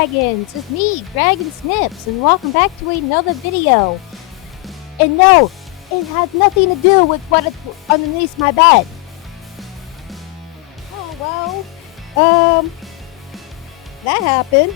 dragons! It's me, DragonSnips, and welcome back to another video. And no, it has nothing to do with what's underneath my bed. Oh well, that happened.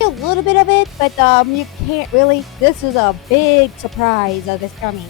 A little bit of it, but you can't really. This is a big surprise that's coming.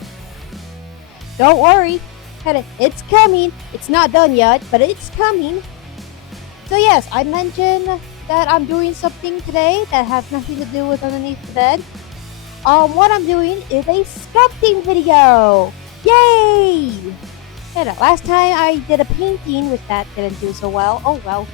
Don't worry, it's coming. It's not done yet, but it's coming. So yes, I mentioned that I'm doing something today that has nothing to do with underneath the bed. What I'm doing is a sculpting video. Yay! And last time I did a painting, which that didn't do so well. Oh well.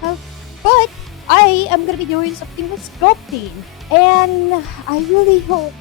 But I am going to be doing something with sculpting. And I really hope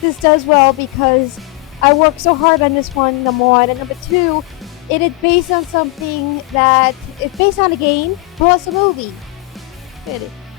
this does well because I worked so hard on this one, number one. And number two, it is based on something that it's based on a game plus a movie.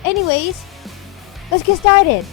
Anyways, let's get started.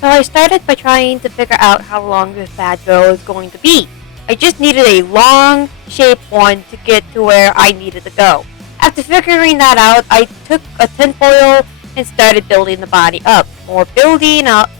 So I started by trying to figure out how long this bad girl is going to be. I just needed a long shaped one to get to where I needed to go. After figuring that out, I took a tinfoil and started building the body up. More building up,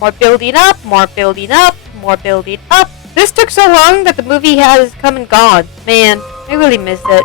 more building up, more building up, more building up. This took so long that the movie has come and gone. Man, I really missed it.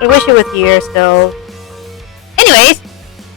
I wish it was here still. Anyways,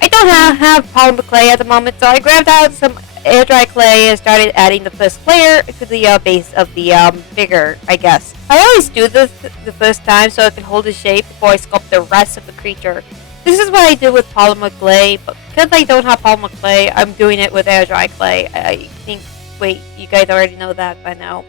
I don't have polymer clay at the moment, so I grabbed out some air dry clay and started adding the first layer to the base of the figure, I guess. I always do this the first time so I can hold the shape before I sculpt the rest of the creature. This is what I did with polymer clay, but because I don't have polymer clay, I'm doing it with air dry clay. I think, wait, you guys already know that by now.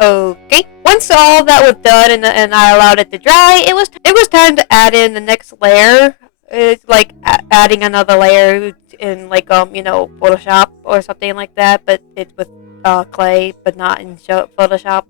Okay, once all that was done and I allowed it to dry, it was time to add in the next layer. It's like adding another layer in Photoshop or something like that, but it's with clay, but not in Photoshop.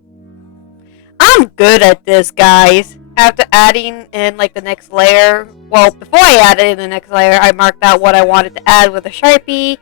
I'm good at this, guys. After adding in the next layer, well, before I added in the next layer, I marked out what I wanted to add with a Sharpie,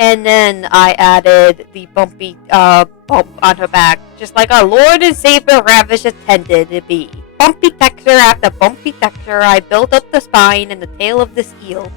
and then I added the bumpy bump on her back, just like our Lord and Savior Ravish intended to be. Bumpy texture after bumpy texture, I built up the spine and the tail of this eel.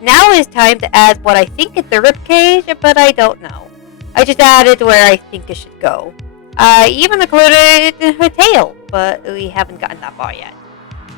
Now it's time to add what I think is the ribcage, but I don't know. I just added where I think it should go. I even included it in her tail, but we haven't gotten that far yet.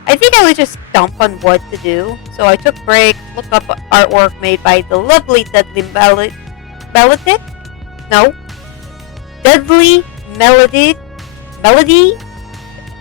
I think I would just stump on what to do, so I took a break, looked up artwork made by the lovely Deadly Melody.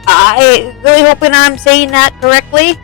I really hoping I'm saying that correctly.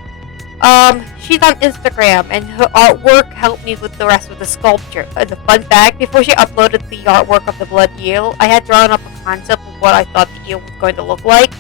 She's on Instagram, and her artwork helped me with the rest of the sculpture. The fun fact, before she uploaded the artwork of the blood eel, I had drawn up a concept of what I thought the eel was going to look like,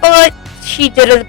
but she did a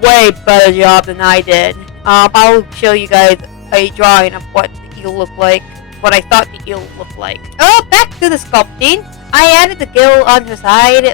way better job than I did. I'll show you guys a drawing of what the eel looked like, what I thought the eel looked like. Oh, back to the sculpting. I added the gill on her side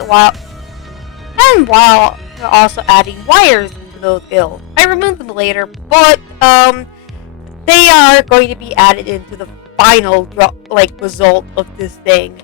while also adding wires to those gills. I removed them later, but they are going to be added into the final result of this thing.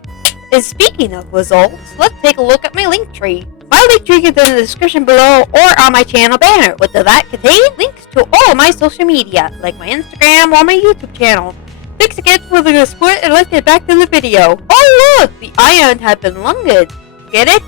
And speaking of results, let's take a look at my link tree. My link tree is in the description below or on my channel banner, which that contains links to all of my social media, like my Instagram or my YouTube channel. Thanks again for the support, and let's get back to the video. Oh look, the iron has been lunged. Get it?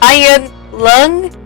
Iron lunged?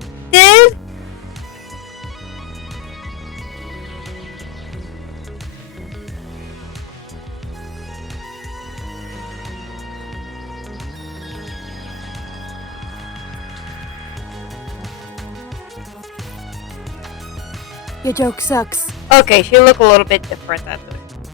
Your joke sucks. Okay, she looked a little bit different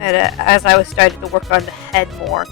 as I was starting to work on the head more.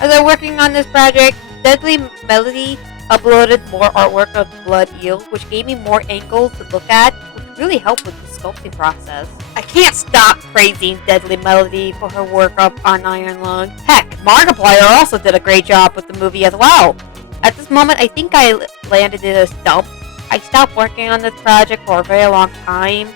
As I was working on this project, Deadly Melody uploaded more artwork of the blood eel, which gave me more angles to look at, which really helped with the sculpting process. I can't stop praising Deadly Melody for her work on Iron Lung. Heck, Markiplier also did a great job with the movie as well. At this moment, I think I landed in a stump. I stopped working on this project for a very long time.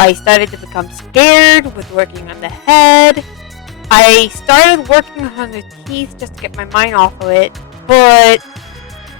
I started to become scared with working on the head. I started working on the teeth just to get my mind off of it, but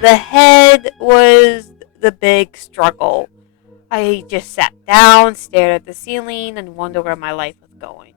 the head was the big struggle. I just sat down, stared at the ceiling, and wondered where my life was going.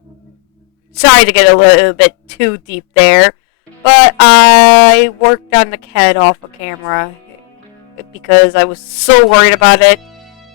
Sorry to get a little bit too deep there, but I worked on the head off of camera because I was so worried about it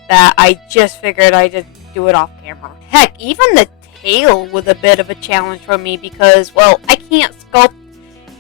that I just figured I'd just do it off camera. Heck, even the tail was a bit of a challenge for me because, well, I can't sculpt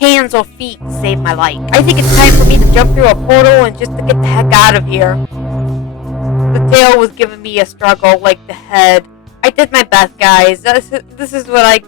hands or feet to save my life. I think it's time for me to jump through a portal and just to get the heck out of here. The tail was giving me a struggle like the head. I did my best, guys. This is what I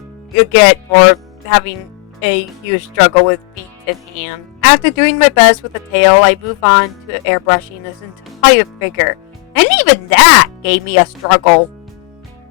get for having a huge struggle with feet and hands. After doing my best with the tail, I move on to airbrushing this entire figure. And even that gave me a struggle.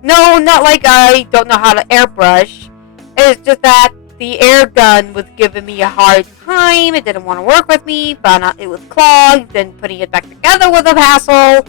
No, not like I don't know how to airbrush. It's just that the air gun was giving me a hard time. It didn't want to work with me. Found out it was clogged. Then putting it back together was a hassle.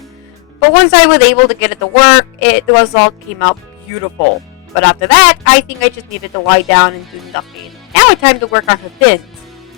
But once I was able to get it to work, the result came out beautiful. But after that, I think I just needed to lie down and do nothing. Now it's time to work on her fins.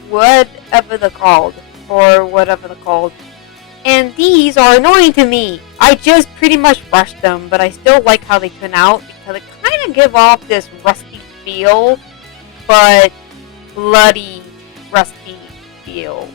Whatever they're called. Or whatever they're called. And these are annoying to me. I just pretty much brushed them, but I still like how they turn out because it kind of give off this rusty feel, but bloody rusty feel,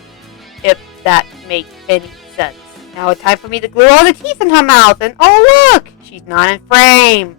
if that makes any sense. Now it's time for me to glue all the teeth in her mouth, and oh look, she's not in frame.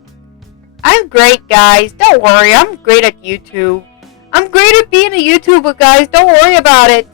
I'm great, guys. Don't worry, I'm great at YouTube. I'm great at being a YouTuber, guys. Don't worry about it.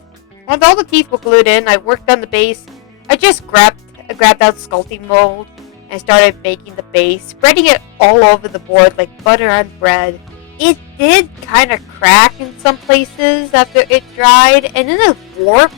Once all the teeth were glued in, I worked on the base. I just grabbed out sculpting mold and started making the base, spreading it all over the board like butter on bread. It did kind of crack in some places after it dried, and then it warped.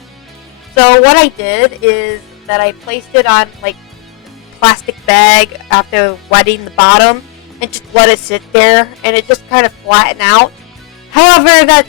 So what I did is that I placed it on like plastic bag after wetting the bottom and just let it sit there, and it just kind of flattened out. However, that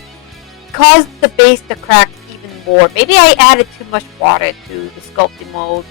caused the base to crack even more. Maybe I added too much water to the sculpting mold.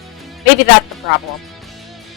Maybe that's the problem.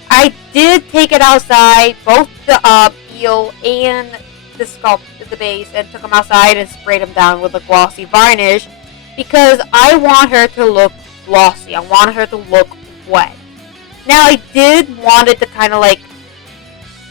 I did take it outside, both the eel and the sculpt, the base, and took them outside and sprayed them down with a glossy varnish because I want her to look glossy. I want her to look wet. Now I did want it to kind of like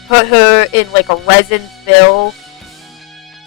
put her in like a resin fill.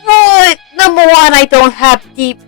But number one, I don't have deep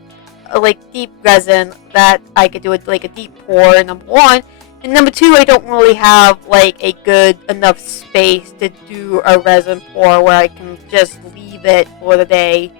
resin that I could do it like a deep pour, number one. And number two, I don't really have like a good enough space to do a resin pour where I can just leave it for the day.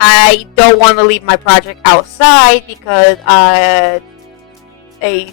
I don't want to leave my project outside because a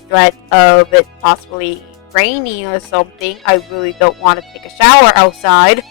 threat of it possibly raining or something. I really don't want to take a shower outside.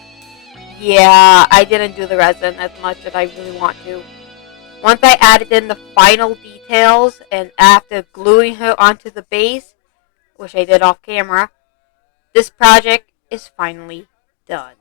Yeah, I didn't do the resin as much as I really want to. Once I added in the final details and after gluing her onto the base, which I did off camera, this project is finally done.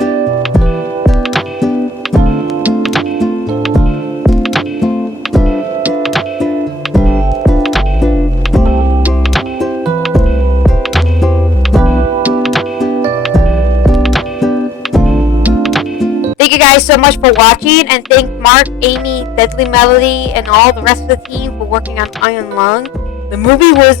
Thank you guys so much for watching, and thank Mark, Amy, Deadly Melody, and all the rest of the team for working on Iron Lung. The movie was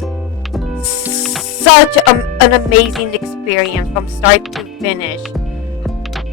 such an amazing experience from start to finish.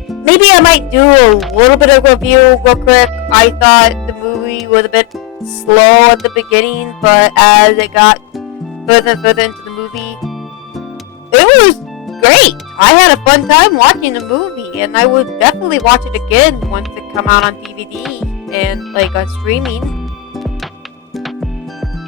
Maybe I might do a little bit of review real quick. I thought the movie was a bit slow at the beginning, but as it got further and further into the movie, it was great. I had a fun time watching the movie, and I would definitely watch it again once it come out on DVD and like on streaming.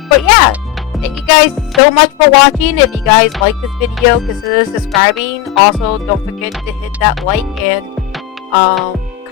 But yeah, thank you guys so much for watching. If you guys like this video, consider subscribing. Also, don't forget to hit that like and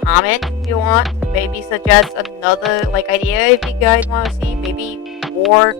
comment if you want. Maybe suggest another like idea if you guys want to see. Maybe more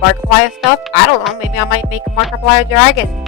Markiplier stuff. I don't know. Maybe I might make a Markiplier dragon.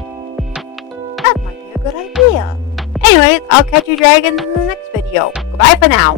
That might be a good idea. Anyways, I'll catch you dragons in the next video. Goodbye for now.